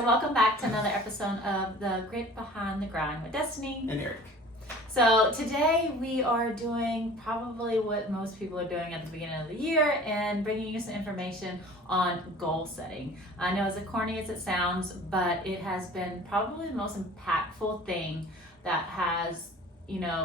so welcome back to another episode of the Grit Behind the Grind with Destiny and Eric. So today we are doing probably what most people are doing at the beginning of the year and bringing you some information on goal setting. I know as corny as it sounds, but it has been probably the most impactful thing that has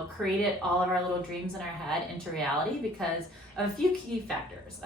created all of our little dreams in our head into reality because of a few key factors.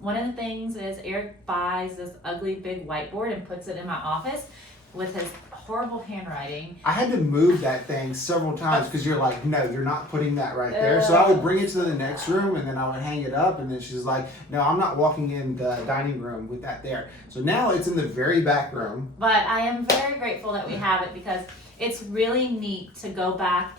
One of the things is Eric buys this ugly big whiteboard and puts it in my office with his horrible handwriting. I had to move that thing several times because you're like, no, you're not putting that right there. So I would bring it to the next room and then I would hang it up, and then she's like, no, I'm not walking in the dining room with that there. So now it's in the very back room. But I am very grateful that we have it because it's really neat to go back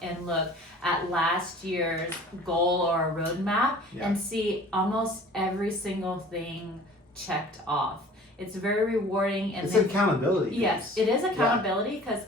and look at last year's goal or a roadmap and see almost every single thing checked off. It's very rewarding. And it's accountability. Yes, it is accountability because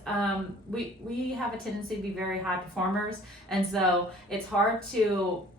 we have a tendency to be very high performers, and so it's hard to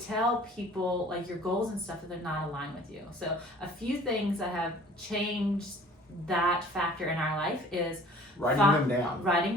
tell people like your goals and stuff if they're not aligned with you. So a few things that have changed that factor in our life is writing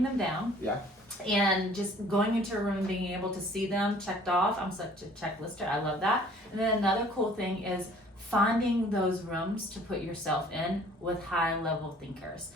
them down. Yeah. And just going into a room, being able to see them checked off. I'm such a checklister. I love that. And then another cool thing is finding those rooms to put yourself in with high level thinkers.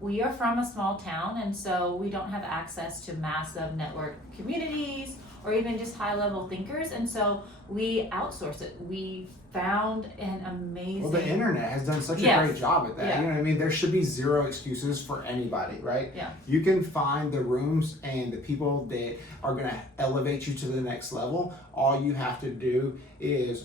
We are from a small town, and so we don't have access to massive network communities or even just high level thinkers, and so we outsource it. We found an amazing... Well, the internet has done such a great job at that. Yeah. You know what I mean? There should be zero excuses for anybody, right? Yeah. You can find the rooms and the people that are going to elevate you to the next level. All you have to do is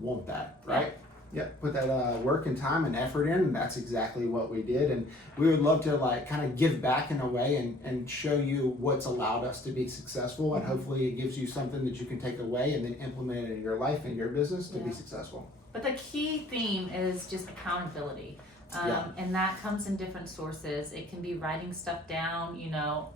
want that, right? Yeah, put that work and time and effort in, and that's exactly what we did. And we would love to kind of give back in a way and show you what's allowed us to be successful, and hopefully it gives you something that you can take away and then implement it in your life and your business to be successful. But the key theme is just accountability. And that comes in different sources. It can be writing stuff down,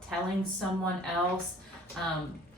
telling someone else,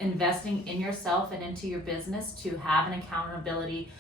investing in yourself and into your business to have an accountability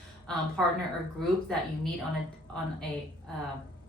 partner or group that you meet on a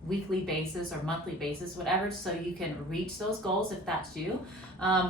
weekly basis or monthly basis, whatever, so you can reach those goals if that's you.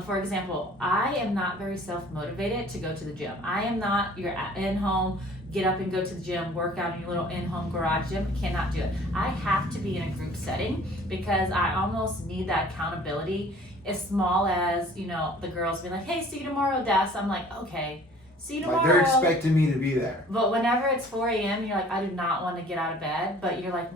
For example, I am not very self-motivated to go to the gym. I am not your in-home, get up and go to the gym, work out in your little in-home garage gym. I cannot do it. I have to be in a group setting because I almost need that accountability. As small as, the girls be like, hey, see you tomorrow, Des. I'm like, okay. See you tomorrow. Like they're expecting me to be there. But whenever it's 4 a.m., you're like, I do not want to get out of bed. But you're like,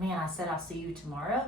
man, I said I'll see you tomorrow.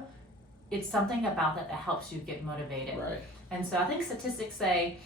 It's something about that helps you get motivated. Right. And so I think statistics say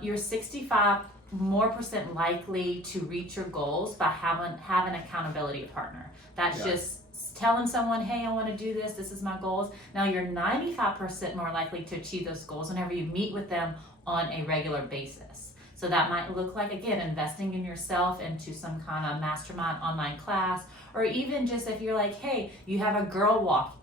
you're 65% more likely to reach your goals by having an accountability partner. That's just telling someone, hey, I want to do this. This is my goals. Now you're 95% more likely to achieve those goals whenever you meet with them on a regular basis. So that might look like, again, investing in yourself into some kind of mastermind online class, or even just if you're like, hey, you have a girl walk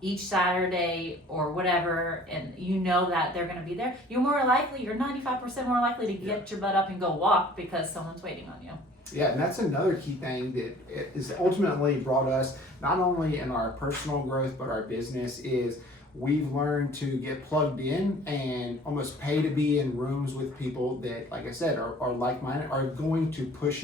each Saturday or whatever, and you know that they're going to be there, you're 95% more likely to get your butt up and go walk because someone's waiting on you. Yeah, and that's another key thing that is ultimately brought us, not only in our personal growth, but our business, is we've learned to get plugged in and almost pay to be in rooms with people that, like I said, are like-minded, are going to push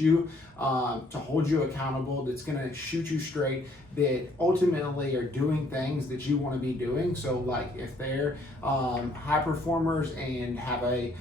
you, to hold you accountable, that's going to shoot you straight, that ultimately are doing things that you want to be doing. So like if they're high performers and have a,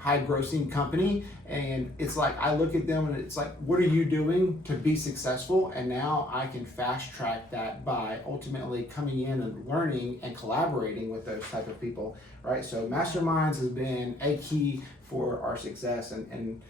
high grossing company, and it's like I look at them and it's like, what are you doing to be successful? And now I can fast track that by ultimately coming in and learning and collaborating with those type of people, right? So masterminds has been a key for our success, and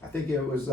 I think it was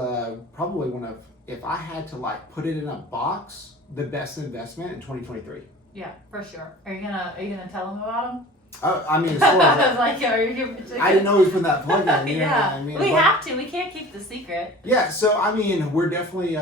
probably one of, if I had to put it in a box, the best investment in 2023. Yeah, for sure. Are you gonna tell them about them? I mean, as far as I was like, I didn't know we put that plug in. You know what I mean? We have to. We can't keep the secret. Yeah, so I mean, we're definitely.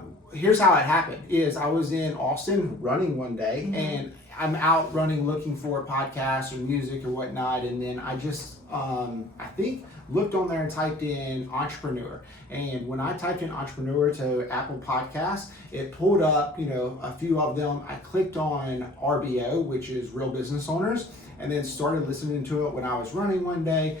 Here's how it happened: is I was in Austin running one day, and I'm out running looking for podcasts or music or whatnot, and then I just I think looked on there and typed in entrepreneur. And when I typed in entrepreneur to Apple Podcasts, it pulled up, a few of them. I clicked on RBO, which is Real Business Owners, and then started listening to it when I was running one day.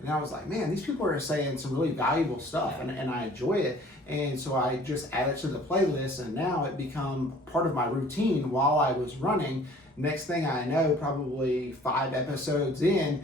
And I was like, man, these people are saying some really valuable stuff, and I enjoy it. And so I just added it to the playlist, and now it become part of my routine while I was running. Next thing I know, probably 5 episodes in,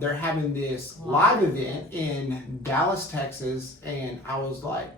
they're having this live event in Dallas, Texas, and I was like,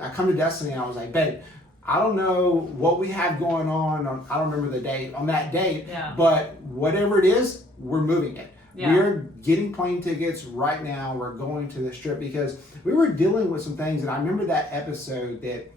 I come to Destiny and I was like, babe, I don't know what we have going on I don't remember the date, on that date, but whatever it is, we're moving it. Yeah. We're getting plane tickets right now. We're going to this trip because we were dealing with some things, and I remember that episode that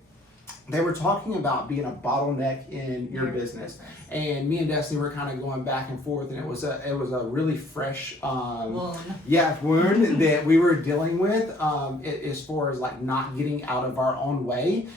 they were talking about being a bottleneck in your business, and me and Destiny were kind of going back and forth, and it was a really fresh wound that we were dealing with as far as like not getting out of our own way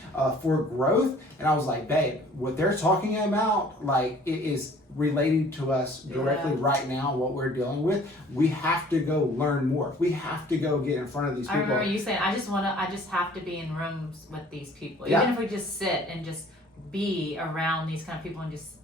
for growth. And I was like, babe, what they're talking about, like, it is related to us directly right now, what we're dealing with. We have to go learn more. We have to go get in front of these people. I remember you saying, I just have to be in rooms with these people. Even if we just sit and just be around these kind of people and just,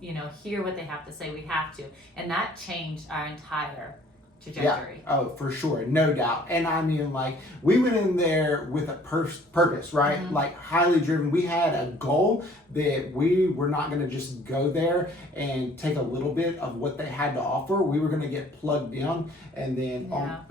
hear what they have to say, we have to. And that changed our entire trajectory. Yeah. Oh, for sure. No doubt. And I mean, like, we went in there with a purpose, right? Mm-hmm. Like, highly driven. We had a goal that we were not going to just go there and take a little bit of what they had to offer. We were going to get plugged in and then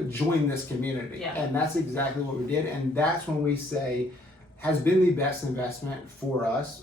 join this community. Yeah. And that's exactly what we did. And that's when we say, has been the best investment for us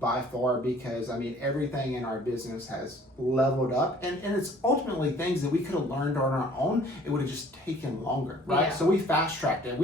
by far, because I mean, everything in our business has leveled up, and it's ultimately things that we could have learned on our own. It would have just taken longer, right? Yeah. So we fast tracked it.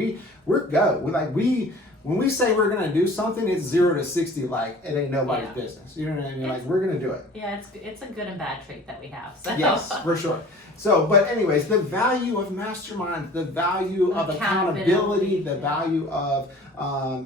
When we say we're gonna do something, it's 0 to 60 like it ain't nobody's business. You know what I mean? Like, we're gonna do it. Yeah, it's a good and bad trait that we have. So. Yes, for sure. So, but anyways, the value of masterminds, the value of accountability, the value of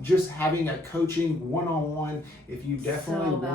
just having a coaching one-on-one, if you definitely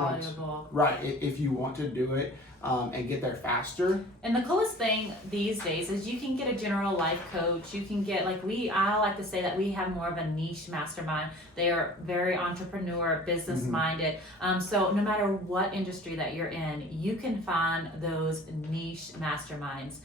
if you want to do it and get there faster. And the coolest thing these days is you can get a general life coach. You can get, I like to say that we have more of a niche mastermind. They are very entrepreneur, business minded. So no matter what industry that you're in, you can find those niche masterminds.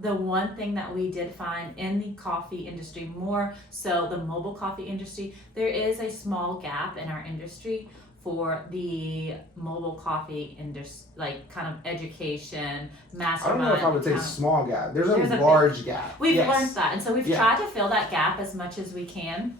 The one thing that we did find in the coffee industry, more so the mobile coffee industry, there is a small gap in our industry for the mobile coffee industry, like kind of education, mastermind. I don't know if I would say small gap. There's a large gap. We've learned that. And so we've tried to fill that gap as much as we can.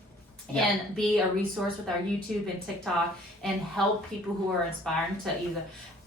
And be a resource with our YouTube and TikTok and help people who are inspiring to either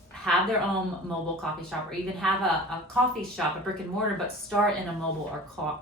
have their own mobile coffee shop or even have a coffee shop, a brick and mortar, but start in a mobile or cart.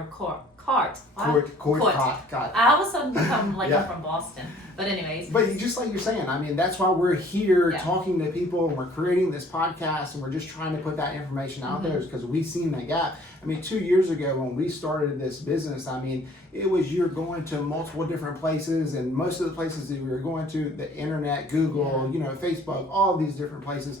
I all of a sudden become like I'm from Boston. But anyways. But just like you're saying, I mean, that's why we're here talking to people, and we're creating this podcast, and we're just trying to put that information out there, is because we've seen that gap. I mean, 2 years ago when we started this business, I mean, it was you're going to multiple different places, and most of the places that we were going to, the internet, Google, Facebook, all these different places,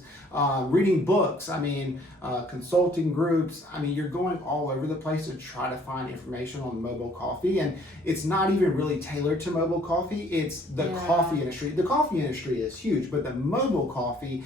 reading books, I mean, consulting groups. I mean, you're going all over the place to try to find information on mobile coffee, and it's not even really tailored to mobile coffee. It's the coffee industry. The coffee industry is huge, but the mobile coffee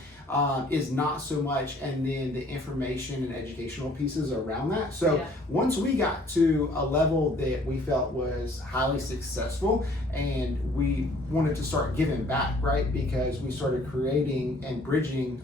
is not so much, and then the information and educational pieces around that. So once we got to a level that we felt was highly successful, and we wanted to start giving back, right? Because we started creating and bridging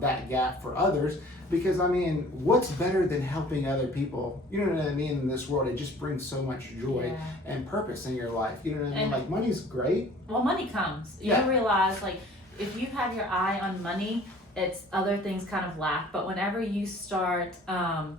that gap for others. Because I mean, what's better than helping other people? You know what I mean? In this world, it just brings so much joy and purpose in your life. You know what I mean? Like, money's great. Well, money comes. You realize, like, if you have your eye on money, it's other things kind of lack. But whenever you start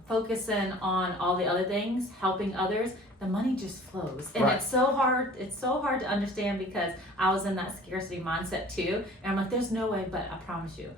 focusing on all the other things, helping others, the money just flows. And it's so hard to understand, because I was in that scarcity mindset too. And I'm like, there's no way, but I promise you,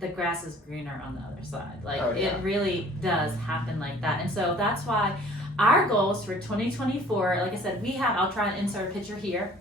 the grass is greener on the other side. Like, it really does happen like that. And so that's why our goals for 2024, like I said, I'll try and insert a picture here.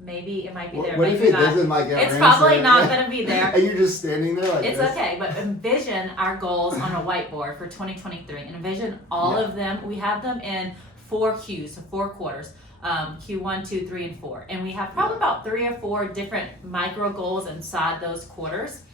Maybe it might be What, there. what if maybe it not. doesn't like It's probably not going to be there. And you're just standing there like It's this? okay, but envision our goals on a whiteboard for 2023. And envision all of them. We have them in 4 Qs, so 4 quarters. Q1, 2, 3, and 4. And we have probably about 3 or 4 different micro goals inside those quarters.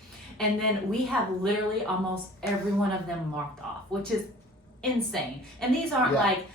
And then we have literally almost every one of them marked off, which is insane. And these aren't like,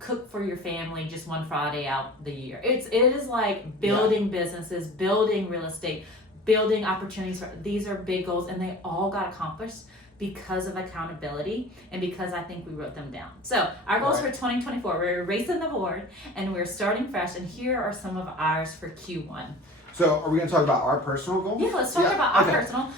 cook for your family just one Friday out the year. It is like building businesses, building real estate, building opportunities. These are big goals, and they all got accomplished because of accountability and because I think we wrote them down. So our goals for 2024, we're erasing the board and we're starting fresh. And here are some of ours for Q1. So are we going to talk about our personal goals? Yeah, let's talk about our personal.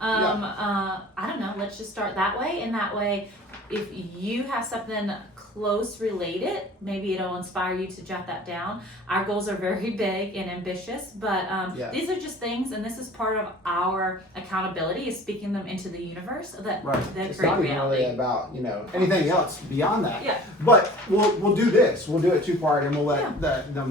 I don't know. Let's just start that way. And that way, if you have something close related, maybe it'll inspire you to jot that down. Our goals are very big and ambitious, but these are just things, and this is part of our accountability, is speaking them into the universe that It's create not even reality. really about anything else beyond that. Yeah. But we'll do this. We'll do it 2-part, and we'll let them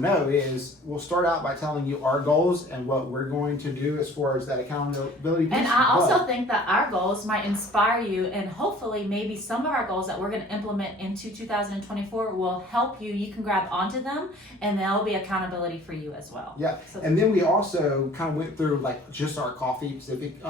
know. Is we'll start out by telling you our goals and what we're going to do as far as that accountability piece. And I also think that our goals might inspire you, and hopefully maybe some of our goals that we're going to implement into 2024 will help you. You can grab onto them, and there'll be accountability for you as well. Yeah, So, and then we also kind of went through like just our coffee specific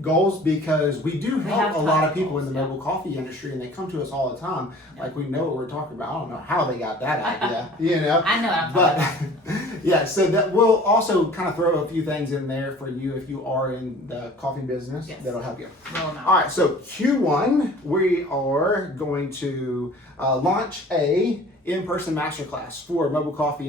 goals, because we do help a lot of people in the mobile coffee industry, and they come to us all the time. Like, we know what we're talking about. I don't know how they got that idea, I know what I'm talking about. So that we'll also kind of throw a few things in there for you if you are in the coffee business. That'll help you. All right, so Q1 we are going to launch a in-person masterclass for mobile coffee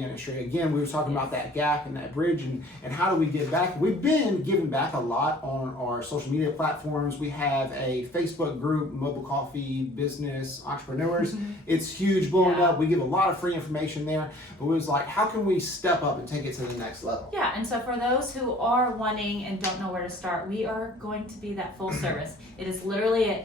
industry. Again, we were talking about that gap and that bridge and how do we give back. We've been giving back a lot on our social media platforms. We have a Facebook group, Mobile Coffee Business Entrepreneurs. It's huge, blowing up. We give a lot of free information there, but we was like, how can we step up and take it to the next level? Yeah, and so for those who are wanting and don't know where to start, we are going to be that full service. It is literally an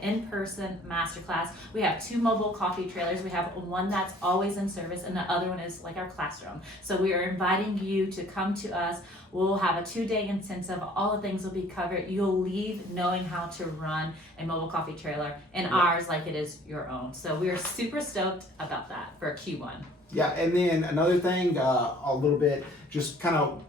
in-person masterclass. We have 2 mobile coffee trailers. We have one that's always in service, and the other one is like our classroom. So we are inviting you to come to us. We'll have a 2-day intensive. All the things will be covered. You'll leave knowing how to run a mobile coffee trailer and ours like it is your own. So we are super stoked about that for Q1. Yeah, and then another thing, a little bit, just kind of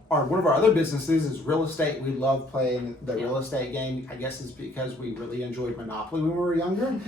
one of our other businesses is real estate. We love playing the real estate game. I guess it's because we really enjoyed Monopoly when we were younger.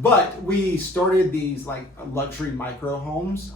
But we started these like luxury micro homes.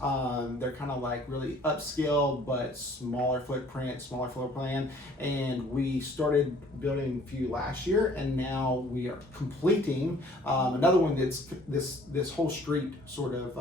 They're kind of like really upscale, but smaller footprint, smaller floor plan. And we started building a few last year, and now we are completing another one that's this whole street sort of,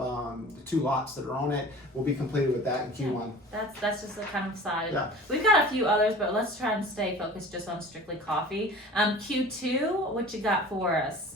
the 2 lots that are on it will be completed with that in Q1. That's just the kind of side. Yeah. We've got a few others, but let's try and stay focused just on strictly coffee. Q2, what you got for us?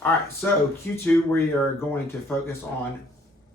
All right, so Q2 we are going to focus on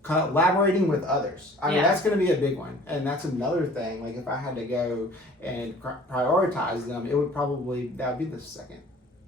collaborating with others. I mean, that's going to be a big one, and that's another thing. Like, if I had to go and prioritize them, it would probably that would be the second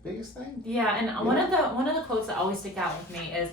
biggest thing. Yeah, and one of the quotes that always stick out with me is,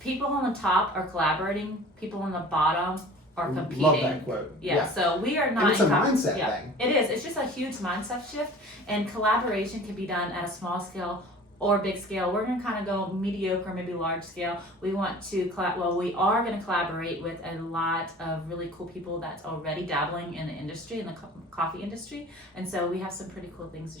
"People on the top are collaborating. People on the bottom are competing." Love that quote. Yeah. So we are not. And it's a mindset thing. It is. It's just a huge mindset shift, and collaboration can be done at a small scale or big scale. We're going to kind of go mediocre, maybe large scale. We want to we are going to collaborate with a lot of really cool people that's already dabbling in the industry, in the coffee industry, and so we have some pretty cool things to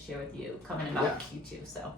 share with you coming about Q2. So.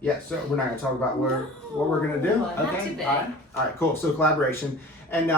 Yeah, so we're not going to talk about what we're going to do. Not too big. All right, cool. So collaboration. And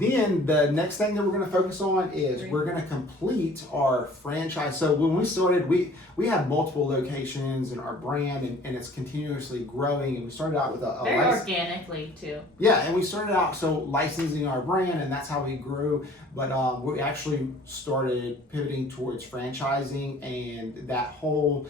then the next thing that we're going to focus on is we're going to complete our franchise. So when we started, we have multiple locations in our brand, and it's continuously growing. And we started out with a very organically too. Yeah, and we started out licensing our brand, and that's how we grew. But we actually started pivoting towards franchising, and that whole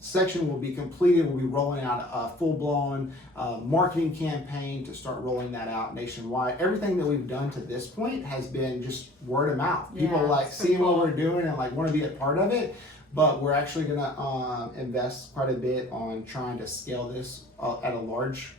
section will be completed. We'll be rolling out a full-blown marketing campaign to start rolling that out nationwide. Everything that we've done to this point has been just word of mouth. People like seeing what we're doing and like want to be a part of it. but we're actually gonna invest quite a bit on trying to scale this at a large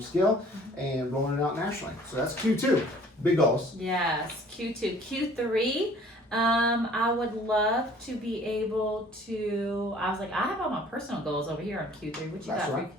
scale and rolling it out nationally. So that's Q2, big goals. Yes, Q2. Q3, I would love to be able to, I was like, I have all my personal goals over here on Q3. What you That's got right.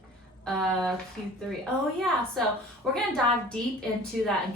for Q3? Oh yeah, so we're gonna dive deep into that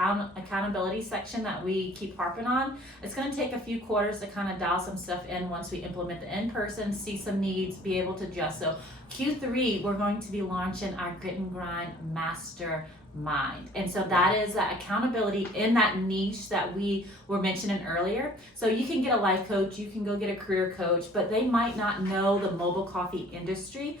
accountability section that we keep harping on. It's gonna take a few quarters to kind of dial some stuff in once we implement the in-person, see some needs, be able to adjust. So Q3, we're going to be launching our Grit and Grind Master Mind. And so that is that accountability in that niche that we were mentioning earlier. So you can get a life coach, you can go get a career coach, but they might not know the mobile coffee industry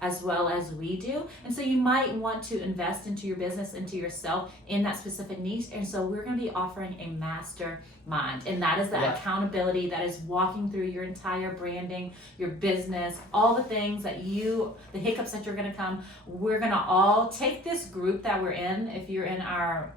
as well as we do. And so you might want to invest into your business, into yourself in that specific niche. And so we're going to be offering a master mind. And that is that accountability that is walking through your entire branding, your business, all the things that the hiccups that you're going to come. We're going to all take this group that we're in, if you're in our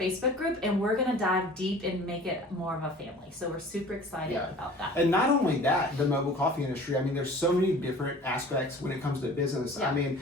Facebook group, and we're going to dive deep and make it more of a family. So we're super excited about that. And not only that, the mobile coffee industry, I mean, there's so many different aspects when it comes to business. I mean,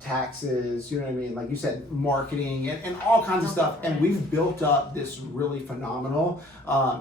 taxes, you know what I mean? Like you said, marketing and all kinds of stuff. And we've built up this really phenomenal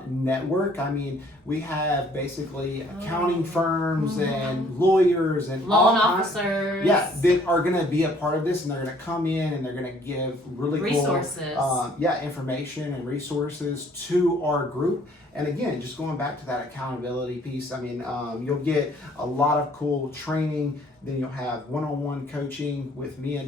network. I mean, we have basically accounting firms and lawyers and loan officers. That are going to be a part of this, and they're going to come in and they're going to give really resources. Cool, information and resources to our group. And again, just going back to that accountability piece, I mean, you'll get a lot of cool training. Then you'll have one-on-one coaching with me and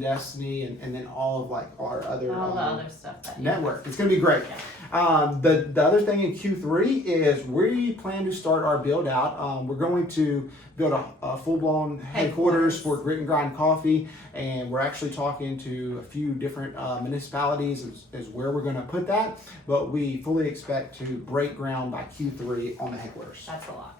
Destiny, and then all of like our other other stuff that network. It's gonna be great. The other thing in Q3 is we plan to start our build out. We're going to build a full-blown headquarters for Grit and Grind Coffee, and we're actually talking to a few different municipalities as where we're going to put that. But we fully expect to break ground by Q3 on the headquarters. That's a lot,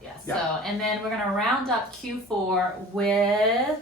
yes. Yeah. So, and then we're going to round up Q4 with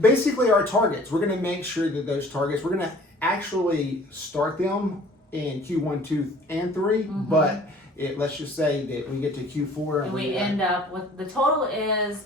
basically our targets. We're going to make sure that those targets, we're going to actually start them in Q1, 2, and 3, but let's just say that we get to Q4 and we end up with the goal is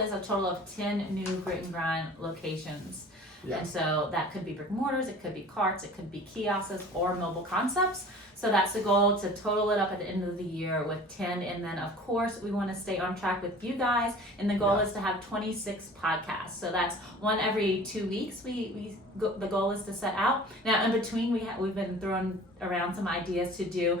a total of 10 new Grit and Grind locations. And so that could be brick and mortars, it could be carts, it could be kiosks or mobile concepts. So that's the goal, to total it up at the end of the year with 10. And then of course we want to stay on track with you guys. And the goal is to have 26 podcasts. So that's one every 2 weeks. The goal is to set out. Now in between we've been throwing around some ideas to do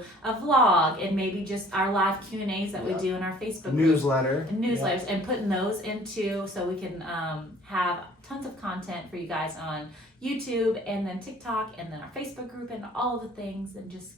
a vlog and maybe just our live Q&As that we do in our Facebook newsletter group, and newsletters, and putting those into, so we can have tons of content for you guys on YouTube and then TikTok and then our Facebook group and all of the things, and just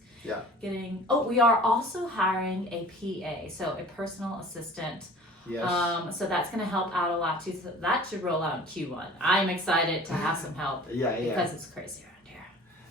getting. We are also hiring a PA, so a personal assistant. Yes. So that's going to help out a lot too. So that should roll out in Q1. I'm excited to have some help. Because it's crazy around here.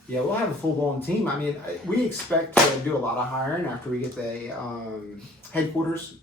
Yeah, we'll have a full-blown team. I mean, we expect to do a lot of hiring after we get the headquarters,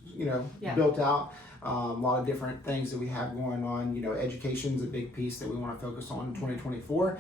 built out. A lot of different things that we have going on. Education's a big piece that we want to focus on in 2024,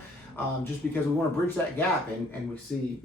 just because we want to bridge that gap, and we see,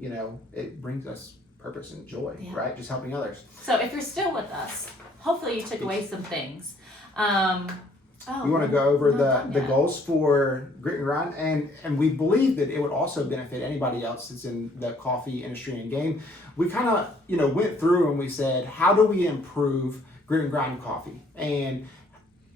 it brings us purpose and joy, right? Just helping others. So if you're still with us, hopefully you took away some things. We want to go over the goals for Grit and Grind, and we believe that it would also benefit anybody else that's in the coffee industry and game. We kind of, went through and we said, how do we improve Grit and Grind Coffee? And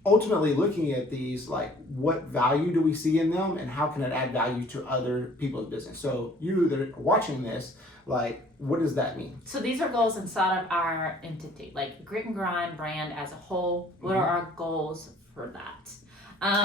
ultimately looking at these, like, what value do we see in them, and how can it add value to other people's business? So you that are watching this, like, what does that mean? So these are goals inside of our entity, like Grit and Grind brand as a whole. What are our goals for that?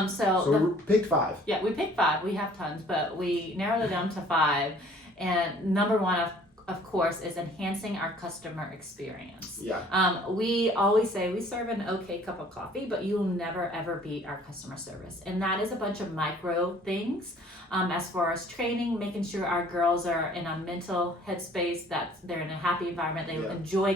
So we picked 5. Yeah, we picked 5. We have tons, but we narrowed it down to 5. And number 1, of course, is enhancing our customer experience. Yeah. We always say we serve an okay cup of coffee, but you will never ever beat our customer service. And that is a bunch of micro things. As far as training, making sure our girls are in a mental headspace, that they're in a happy environment, they enjoy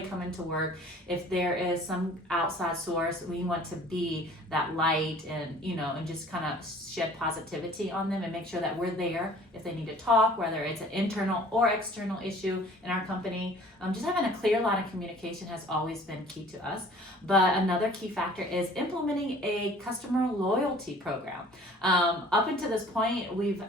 coming to work. If there is some outside source, we want to be that light and, and just kind of shed positivity on them and make sure that we're there if they need to talk, whether it's an internal or external issue. in our company. Just having a clear line of communication has always been key to us. But another key factor is implementing a customer loyalty program. Up until this point, we've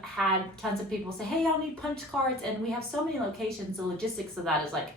had tons of people say, hey, y'all need punch cards, and we have so many locations. The logistics of that is like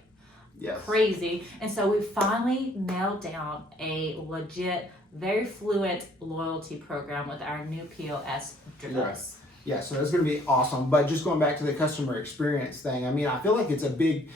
crazy. And so we finally nailed down a legit, very fluent loyalty program with our new POS address. Yeah, so that's going to be awesome. But just going back to the customer experience thing, I mean, I feel like it's a big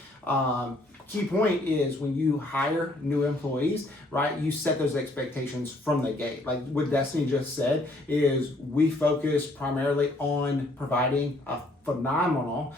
key point is when you hire new employees, right, you set those expectations from the gate. Like what Destiny just said is we focus primarily on providing a phenomenal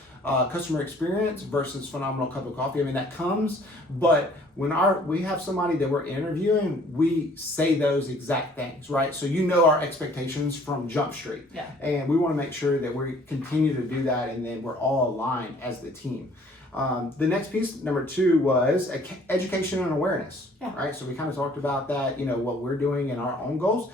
customer experience versus phenomenal cup of coffee. I mean, that comes, but when we have somebody that we're interviewing, we say those exact things, right? So you know our expectations from Jump Street. Yeah. And we want to make sure that we continue to do that, and then we're all aligned as the team. The next piece, number 2, was education and awareness, right? So we kind of talked about that, what we're doing in our own goals,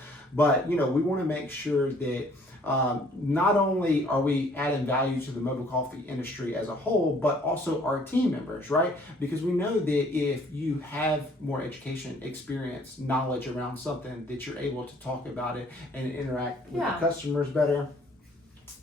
but, we want to make sure that not only are we adding value to the mobile coffee industry as a whole, but also our team members, right? Because we know that if you have more education, experience, knowledge around something, that you're able to talk about it and interact with the customers better.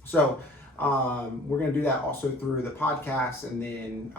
So we're going to do that also through the podcast, and then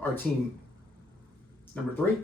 our team. Number 3,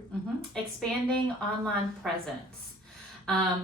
expanding online presence.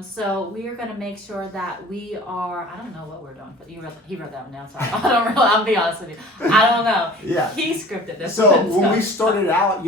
So we are going to make sure that we are, I don't know what we're doing, but he wrote that one down, so I'll be honest with you. I don't know. Yeah. He scripted this. So when we started out,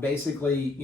basically,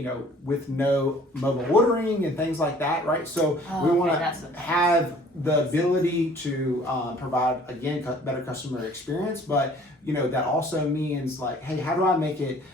with no mobile ordering and things like that, right? So we want to have the ability to provide, again, better customer experience, but that also means like, hey, how do I make it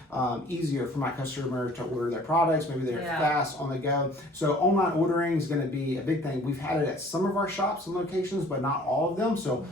easier for my customer to order their products? Maybe they're fast on the go. So online ordering is going to be a big thing. We've had it at some of our shops and locations, but not all of them. So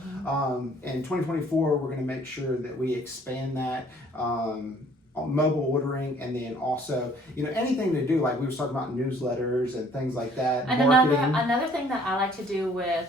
in 2024, we're going to make sure that we expand that mobile ordering, and then also, anything to do, like we were talking about newsletters and things like that. And another thing that I like to do with,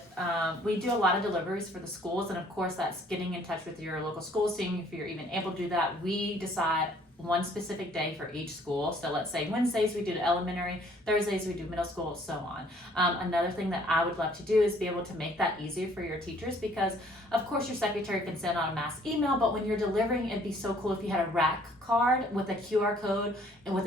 we do a lot of deliveries for the schools, and of course that's getting in touch with your local school, seeing if you're even able to do that. We decide one specific day for each school. So let's say Wednesdays we do the elementary, Thursdays we do middle school, so on. Another thing that I would love to do is be able to make that easier for your teachers, because of course your secretary can send out a mass email, but when you're delivering, it'd be so cool if you had a rack card with a QR code and with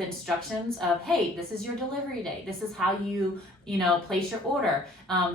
instructions of, hey, this is your delivery day, this is how you place your order.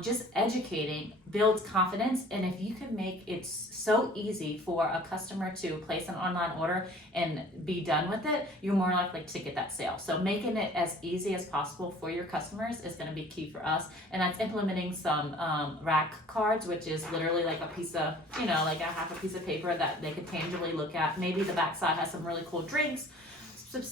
Just educating builds confidence, and if you can make it so easy for a customer to place an online order and be done with it, you're more likely to get that sale. So making it as easy as possible for your customers is going to be key for us, and that's implementing some rack cards, which is literally like a piece of, like a half a piece of paper that they could tangibly look at. Maybe the backside has some really cool drinks,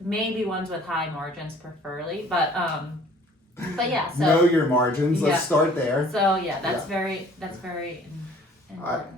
maybe ones with high margins preferably, but yeah, so know your margins. Let's start there. So that's very important.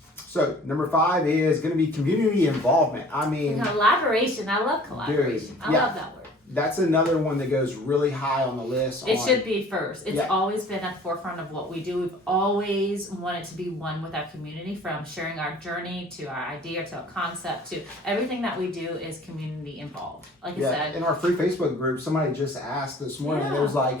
So number 5 is going to be community involvement. I mean, collaboration. I love collaboration. I love that word. That's another one that goes really high on the list. It should be first. It's always been at the forefront of what we do. We've always wanted to be one with our community, from sharing our journey to our idea to a concept to everything that we do is community involved. Like you said. In our free Facebook group, somebody just asked this morning, and it was like,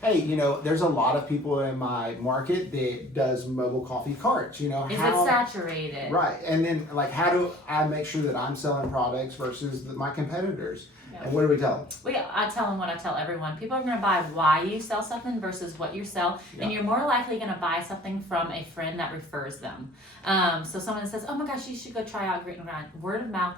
hey, there's a lot of people in my market that does mobile coffee carts, Is it saturated? Right. And then like, how do I make sure that I'm selling products versus my competitors? And what do we tell them? Well, I tell them what I tell everyone. People are going to buy why you sell something versus what you sell. And you're more likely going to buy something from a friend that refers them. So someone that says, oh my gosh, you should go try out Grit and Grind. Word of mouth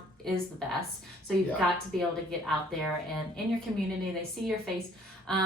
is the best. So you've got to be able to get out there and in your community, they see your face.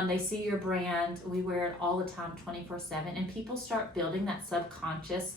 They see your brand. We wear it all the time, 24/7. And people start building that subconscious.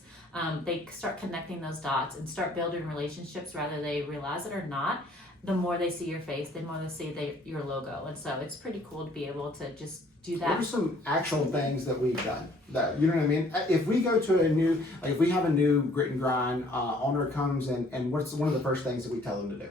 They start connecting those dots and start building relationships, whether they realize it or not. The more they see your face, the more they see your logo. And so it's pretty cool to be able to just do that. What are some actual things that we've done? That, you know what I mean? If we go to a new, like if we have a new Grit and Grind owner comes and what's one of the first things that we tell them to do?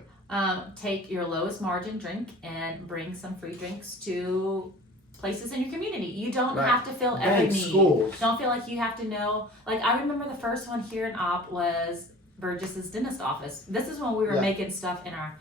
Take your lowest margin drink and bring some free drinks to places in your community. You don't have to fill every need. Schools. Don't feel like you have to know. Like I remember the first one here in Op was Burgess's dentist office. This is when we were making stuff in our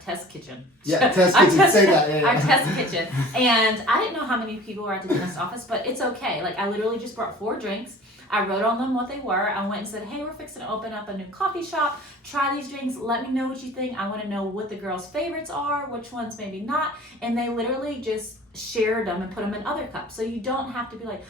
test kitchen. Yeah, test kitchen. Say that. Yeah, our test kitchen. And I didn't know how many people were at the dentist office, but it's okay. Like, I literally just brought 4 drinks. I wrote on them what they were. I went and said, hey, we're fixing to open up a new coffee shop. Try these drinks. Let me know what you think. I want to know what the girls' favorites are, which ones maybe not. And they literally just shared them and put them in other cups. So you don't have to be like,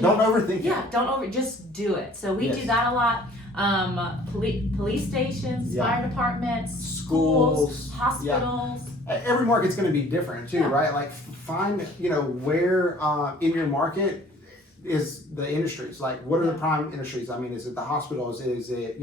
don't overthink it. Yeah, just do it. So we do that a lot. Police stations, fire departments, schools, hospitals. Every market's going to be different too, right? Like find, where in your market is the industries. Like, what are the prime industries? I mean, is it the hospitals? Is it,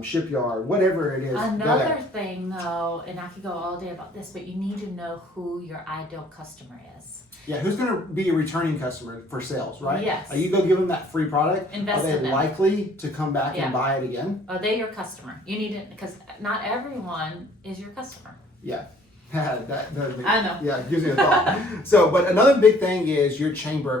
shipyard? Whatever it is. Another thing though, and I could go all day about this, but you need to know who your ideal customer is. Yeah, who's going to be a returning customer for sales, right? Yes. You go give them that free product. Invest are in they them. Likely to come back and buy it again? Are they your customer? You need it because not everyone is your customer. Yeah. I know. Yeah, it gives me a thought. So, but another big thing is your Chamber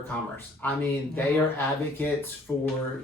of Commerce. I mean, they are advocates for,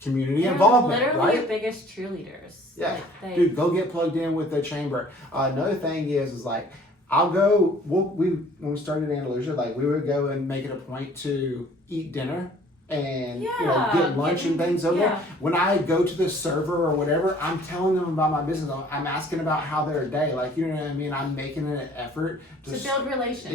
community involvement, literally right? your biggest cheerleaders. Yeah. Like Dude, go get plugged in with the Chamber. Another thing is like, when we started Andalusia, like we would go and make it a point to eat dinner and get lunch and things over there. When I go to the server or whatever, I'm telling them about my business. I'm asking about how their day, like, you know what I mean? I'm making an effort to build relationships.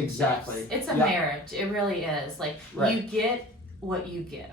Exactly. It's a marriage. It really is. Like, you get what you give.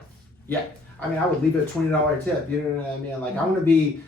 Yeah. I mean, I would leave it a $20 tip. You know what I mean? Like, I want to be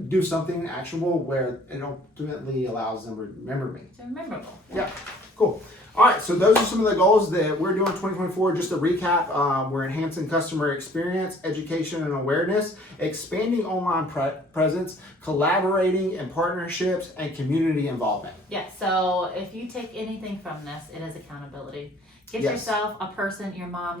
do something actionable where it ultimately allows them to remember me. It's memorable. Yeah, cool. All right, so those are some of the goals that we're doing in 2024. Just to recap, we're enhancing customer experience, education and awareness, expanding online presence, collaborating in partnerships, and community involvement. Yeah, so if you take anything from this, it is accountability. Get yourself a person, your mom,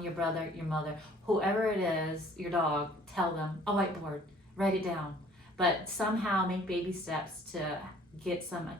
your brother, your mother, whoever it is, your dog, tell them, a whiteboard, write it down. But somehow make baby steps to get some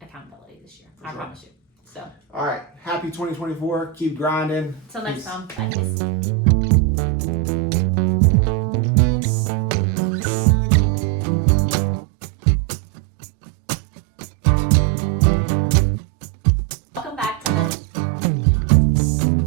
accountability this year. I promise you. So. All right. Happy 2024. Keep grinding. Till next time. Bye.